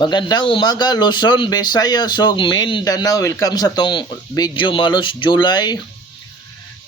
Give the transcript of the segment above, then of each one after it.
Magandang umaga, Luzon, Visayas, ug Mindanao. Welcome sa tong video mga lods, July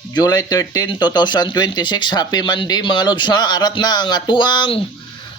13, 2026. Happy Monday mga lods ha. Arat na ang atuang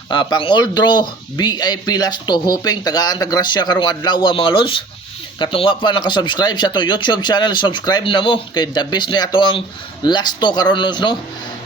pang-oldro VIP last to hoping tagaan ta grasya karong adlaw mga lods. Katungwa pa nakasubscribe sa to YouTube channel, subscribe na mo kay the best na ato ang last to karon lods no.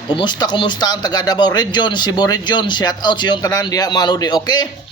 Kumusta ang taga Davao Region, Cebu Region, shout out sa iyong tanan diha mga lodi, okay?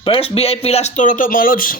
First VIP last to na to mga lods.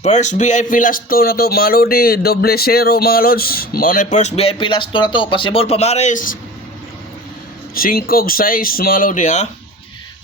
First VIP last to na to mga lodi, double zero mga lods. Mao na first VIP last to na to, possible pamares 5 6 mga lodi ha.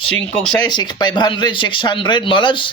5 6 500 600 mga lods.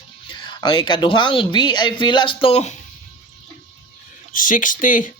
Ang ikaduhang VIP last to 60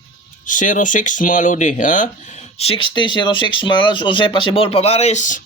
06 mga lodi ha. 60 06 mga lods, unsay possible pamares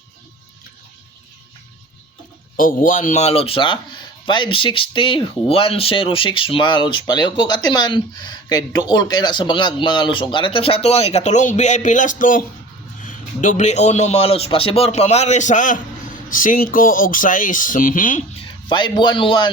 o 1 mga lods ha. 560 106 mga lods. Paliw ko katiman kay duol kay na sa bangag mga lods. Ug aritan sa ato ang ikatulong VIP last to doble ono mga lods. Pasibor pamares ha. 5 og 6. 511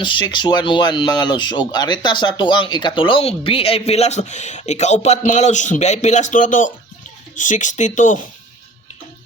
611 mga lods. Ug arita sa ato ang ikatulong VIP last ikaupat mga lods. VIP last to na to 62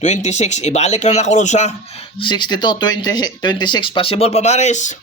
26. Ibalik na ko lods ha. 62 26 possible pamares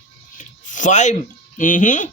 5 5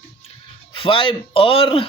or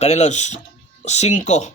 kanilos 5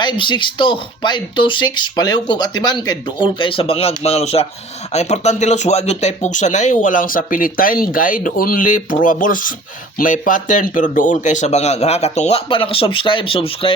562 526 paliw kog atiman kay duol kay sa bangag mga losa. Ang importante los wag gyud tay pugsanay, walang sa pilitain, guide only, probables, may pattern pero duol kay sa bangag ha. Katungwa pa naka-subscribe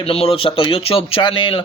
na mo sa to YouTube channel,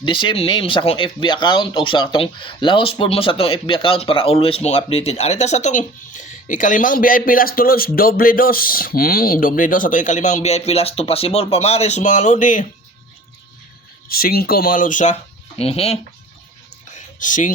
the same name sa akong FB account o sa atong lahos po mo sa atong FB account para always mong updated. Arita sa atong ikalimang VIP last to lods, doble dos. Doble dos atong ikalimang VIP last to possible pamares mga lodi. 5 mga lods ha. 5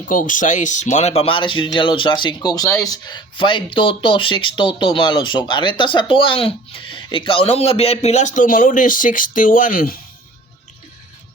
og 6. Mo na pamares gyud niya lods ha. 5 og 6, 5 toto, 6 toto mga lods. So arita sa tuang ikaunom nga VIP last to mga lodi 61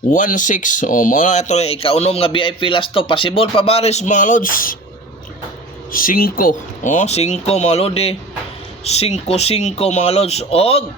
16. Mo na ito ikaunom nga VIP last to possible pamares mga lods 5. 5 mga lodi 5 mga lods og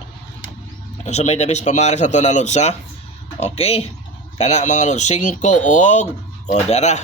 sa may dabis pamares ato na lods ha. Okay, kana mga lods 5 og dara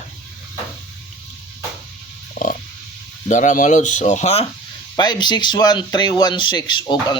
dara mga lods ha. 561 316 og ang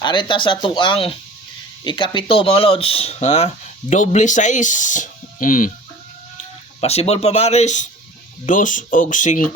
arita sa tuang ikapito mga lods ha. Doble size. Possible pamares 2 og 5.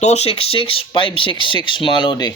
266 566 mga lodi.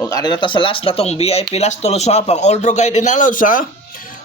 Og ari na ta sa last na tong VIP last to lods ha. Pang oldro guide na lods ha.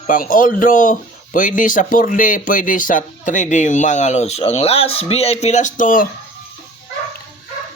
Pang oldro pwede sa 4D, pwede sa 3D mga lods. Ang last VIP last to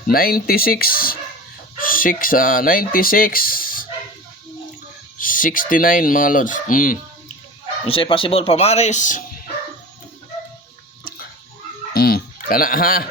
96 69 mga lods. Unsay possible pamares kana ha.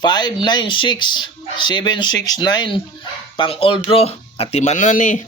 596 769 pang oldro atiman na ni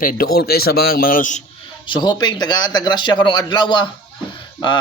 kay duol kay sa bangag mga lods. So hoping tagaan ta grasya karong adlaw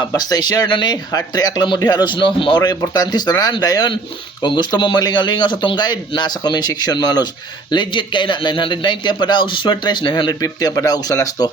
basta i-share na ni heart react lang mo diha lods no. Maoro importante sa tanan dayon. Kung gusto mo maglingaw-lingaw sa tong guide nasa comment section mga lods. Legit kay na 990 ang padaog sa sword race, 950 ang padaog sa last to.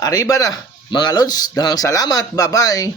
Arriba na mga lods, dahang salamat, bye bye.